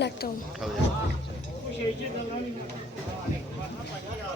લાગતો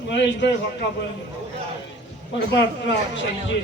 મહેશભાઈ ભક્કાભાઈ પ્રભાત સહીજી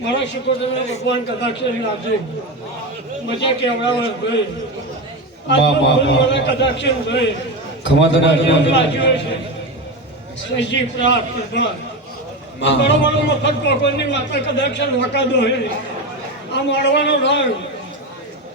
મારા શિકોતરને ભગવાન કદાક્ષરી રાખે મજા કેવડાવે ભાઈ મને કદાક્ષર ભાઈ સહીજી પ્રાપ્ત પ્રભાત બરોબર મફત ભગવાનની માતા કદાક્ષર વાંકાદો હે આ મારવાનો રંગ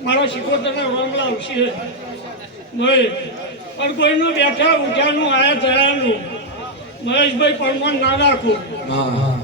મારા શિકોતરને રંગ લાવશે ભાઈ પણ કોઈનું બેઠા ઉઠાનું આયા થયાનું મહેશભાઈ પરમાન ના રાખો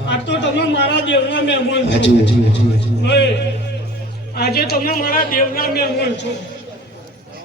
આ તો તમે મારા દેવના મહેમાન છો ભાઈ આજે તમે મારા દેવના મહેમાન છો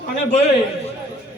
અને ભાઈ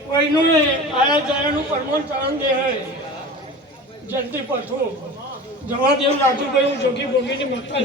કોઈનું આયા થયાનું પરમાન ચરણ દે જલ્દી પથો જવા દેવ લાઠુભાઈ હું જોગી ભોગીની મતા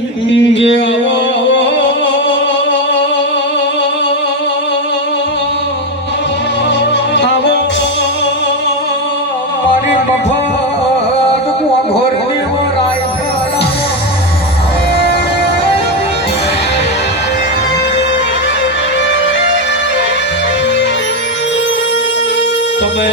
તમે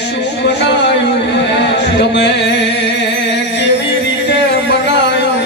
શું બનાયું તમે કેવી રીતે બનાયું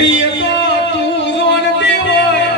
એ તો તું જોનતી હોય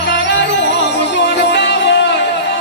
તારાનું આમ જોનતા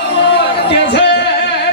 હોય કે છે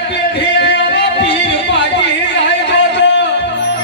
પેઢી પીર પાટી જાય તો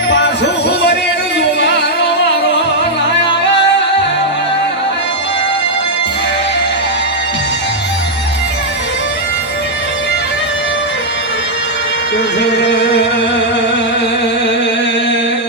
પાછું વરેણ જોવાનો મારો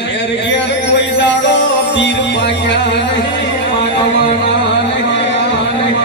ઘેર ઘેર કોઈ દાડો પીર પાક્યા નહીં પાકવાના નહીં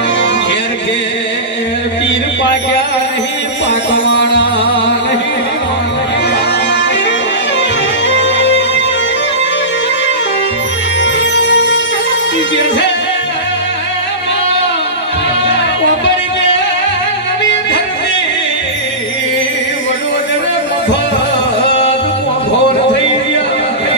ઘેર ઘેર પીર પાક્યા નહીં પાકવાના નહીં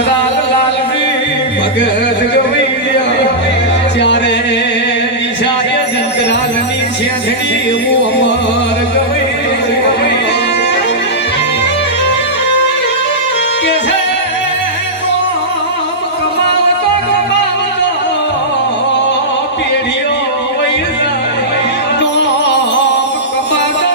લાલ લાલ ભગત